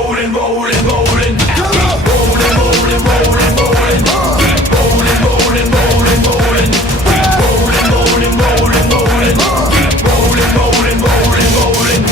rolling, rolling, rolling. Keep rolling, rolling, rolling, rolling. Keep rolling, rolling, rolling, rolling. Keep rolling, rolling, rolling, rolling. Keep rolling, rolling, rolling, rolling.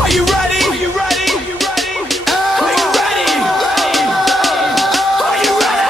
Are you ready? Are you ready? Are you ready? Are you ready? Are you ready?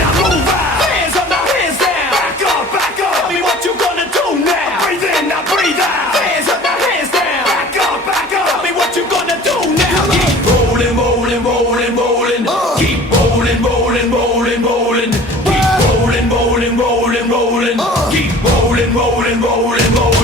Now move out. Hands up, now hands down. Back up, back up. Tell me what you gonna do now. Breathe in, now breathe out. Hands up, now hands down. Back up, back up. Tell me what you gonna do now. Keep rolling, rolling, rolling, rolling. Keep rolling, rolling, rolling, rolling. Keep rolling, rolling, rolling, rolling. Keep rolling, rolling, rolling, rolling.